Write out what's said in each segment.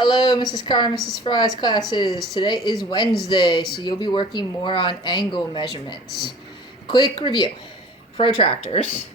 Hello, Mrs. Carr, Mrs. Fry's classes. Today is Wednesday, so you'll be working more on angle measurements. Quick review. Protractors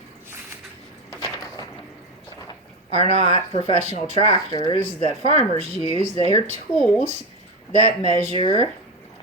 are not professional tractors that farmers use. They are tools that measure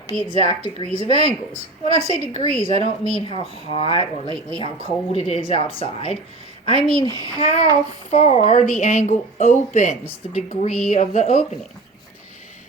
the exact degrees of angles. When I say degrees, I don't mean how hot or lately how cold it is outside. I mean how far the angle opens, the degree of the opening.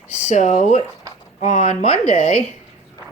So on Monday,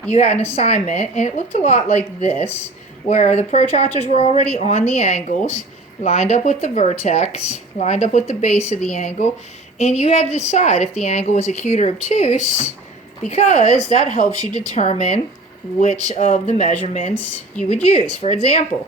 you had an assignment, and it looked a lot like this, where the protractors were already on the angles, lined up with the vertex, lined up with the base of the angle, and you had to decide if the angle was acute or obtuse, because that helps you determine which of the measurements you would use. For example,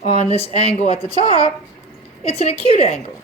on this angle at the top, it's an acute angle.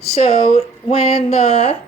So when the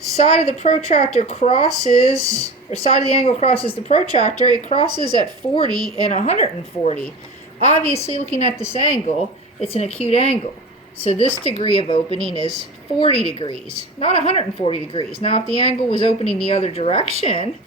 side of the protractor crosses, or side of the angle crosses the protractor, it crosses at 40 and 140. Obviously, looking at this angle, it's an acute angle. So this degree of opening is 40 degrees, not 140 degrees. Now, if the angle was opening the other direction,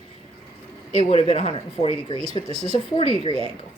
it would have been 140 degrees, but this is a 40-degree angle.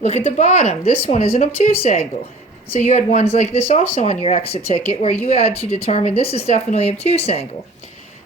Look at the bottom. This one is an obtuse angle. So you had ones like this also on your exit ticket where you had to determine this is definitely an obtuse angle.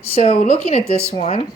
So looking at this one,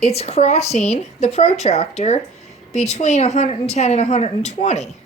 it's crossing the protractor between 110 and 120.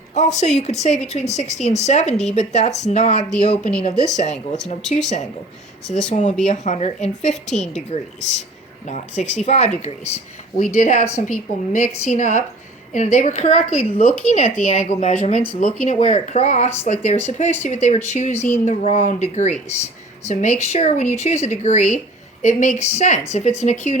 Also, you could say between 60 and 70, but that's not the opening of this angle. It's an obtuse angle. So this one would be 115 degrees, not 65 degrees. We did have some people mixing up. And they were correctly looking at the angle measurements, looking at where it crossed like they were supposed to, but they were choosing the wrong degrees. So make sure when you choose a degree, it makes sense. If it's an acute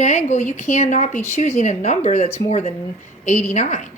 angle, you cannot be choosing a number that's more than 89.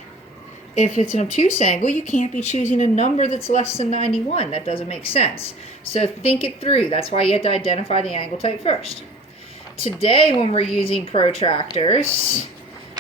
If it's an obtuse angle, you can't be choosing a number that's less than 91. That doesn't make sense. So think it through. That's why you have to identify the angle type first. Today, when we're using protractors,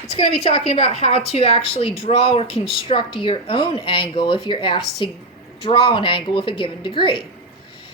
it's going to be talking about how to actually draw or construct your own angle if you're asked to draw an angle with a given degree.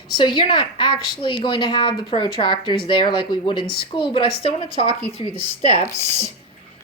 So you're not actually going to have the protractors there like we would in school, but I still want to talk you through the steps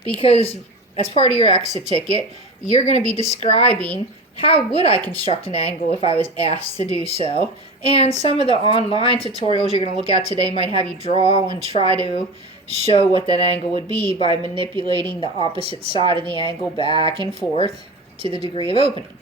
because as part of your exit ticket, you're going to be describing how would I construct an angle if I was asked to do so. And some of the online tutorials you're going to look at today might have you draw and try to show what that angle would be by manipulating the opposite side of the angle back and forth to the degree of opening.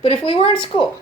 But if we were in school,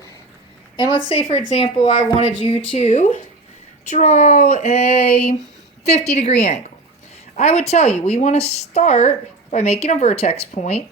and let's say, for example, I wanted you to draw a 50-degree angle, I would tell you we want to start by making a vertex point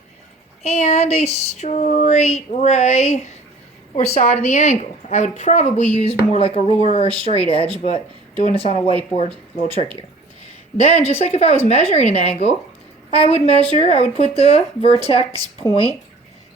and a straight ray or side of the angle. I would probably use more like a ruler or a straight edge, but doing this on a whiteboard, a little trickier. Then, just like if I was measuring an angle, I would put the vertex point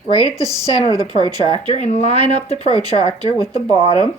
right at the center of the protractor and line up the protractor with the bottom.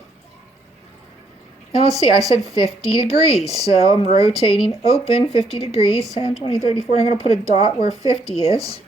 And let's see, I said 50 degrees, so I'm rotating open 50 degrees, 10, 20, 30, 40. I'm going to put a dot where 50 is.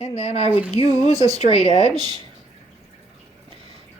And then I would use a straight edge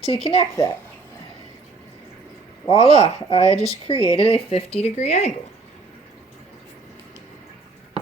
to connect that. Voila, I just created a 50-degree angle.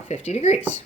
50 degrees.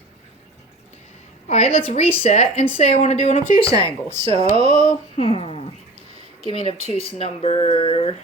Alright, let's reset and say I want to do an obtuse angle. So, give me an obtuse number.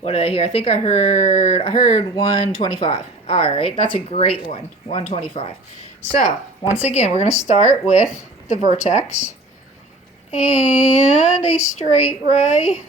What did I hear? I think I heard 125. Alright, that's a great one. 125. So, once again, we're going to start with the vertex and a straight ray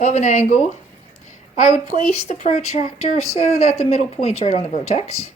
of an angle. I would place the protractor so that the middle point's right on the vertex.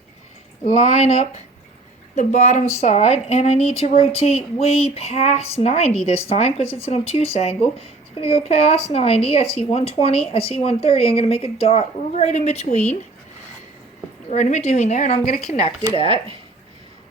Line up the bottom side, and I need to rotate way past 90 this time because it's an obtuse angle. It's going to go past 90. I see 120. I see 130. I'm going to make a dot right in between. Right in between there, and I'm going to connect it at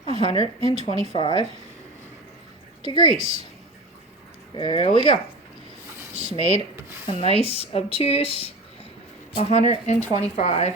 125 degrees. There we go. Just made a nice obtuse 125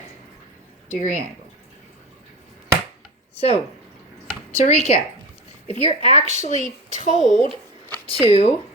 degree angle. So, to recap, if you're actually told to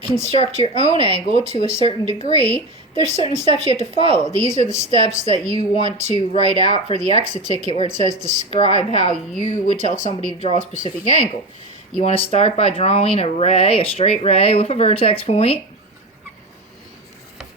construct your own angle to a certain degree, there's certain steps you have to follow. These are the steps that you want to write out for the exit ticket, where it says describe how you would tell somebody to draw a specific angle. You want to start by drawing a ray, a straight ray with a vertex point.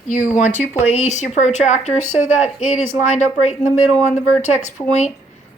You want to place your protractor so that it is lined up right in the middle on the vertex point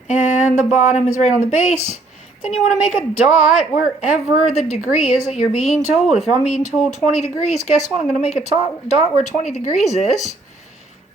and the bottom is right on the base. Then you want to make a dot wherever the degree is that you're being told. If I'm being told 20 degrees, guess what? I'm going to make a dot where 20 degrees is,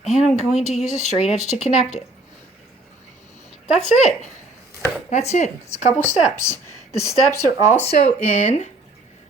and I'm going to use a straight edge to connect it. That's it. That's it. It's a couple steps. The steps are also in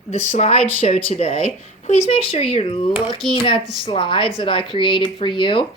the slideshow today. Please make sure you're looking at the slides that I created for you,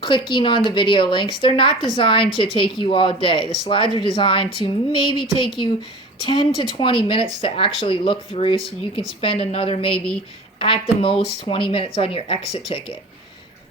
clicking on the video links. They're not designed to take you all day. The slides are designed to maybe take you 10 to 20 minutes to actually look through, so you can spend another maybe at the most 20 minutes on your exit ticket.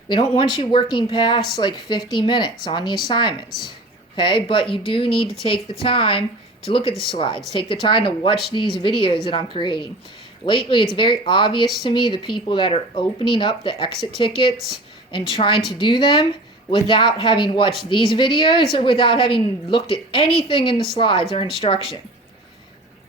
We don't want you working past like 50 minutes on the assignments, okay? But you do need to take the time to look at the slides. Take the time to watch these videos that I'm creating. Lately, it's very obvious to me the people that are opening up the exit tickets and trying to do them without having watched these videos or without having looked at anything in the slides or instruction.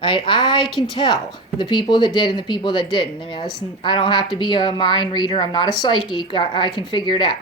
I can tell the people that did and the people that didn't. I mean, I don't have to be a mind reader. I'm not a psychic. I can figure it out.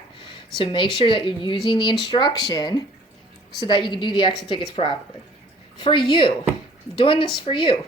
So make sure that you're using the instruction so that you can do the exit tickets properly. For you, doing this for you.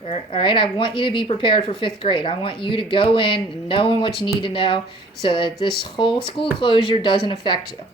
All right, I want you to be prepared for 5th grade. I want you to go in knowing what you need to know so that this whole school closure doesn't affect you.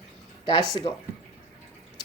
That's the goal.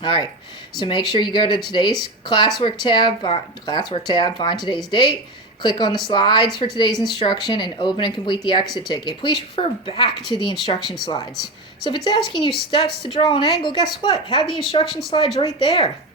All right, so make sure you go to today's classwork tab, find today's date, click on the slides for today's instruction, and open and complete the exit ticket. Please refer back to the instruction slides. So if it's asking you steps to draw an angle, guess what? Have the instruction slides right there.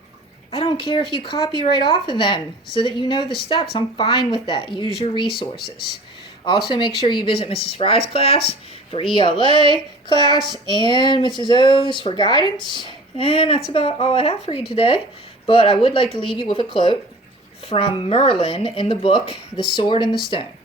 I don't care if you copy right off of them so that you know the steps. I'm fine with that. Use your resources. Also, make sure you visit Mrs. Fry's class for ELA class and Mrs. O's for guidance. And that's about all I have for you today. But I would like to leave you with a quote from Merlin in the book, The Sword and the Stone.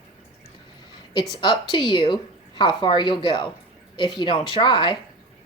It's up to you how far you'll go. If you don't try,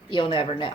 you'll never know.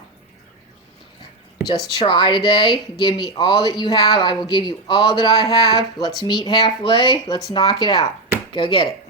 Just try today. Give me all that you have. I will give you all that I have. Let's meet halfway. Let's knock it out. Go get it.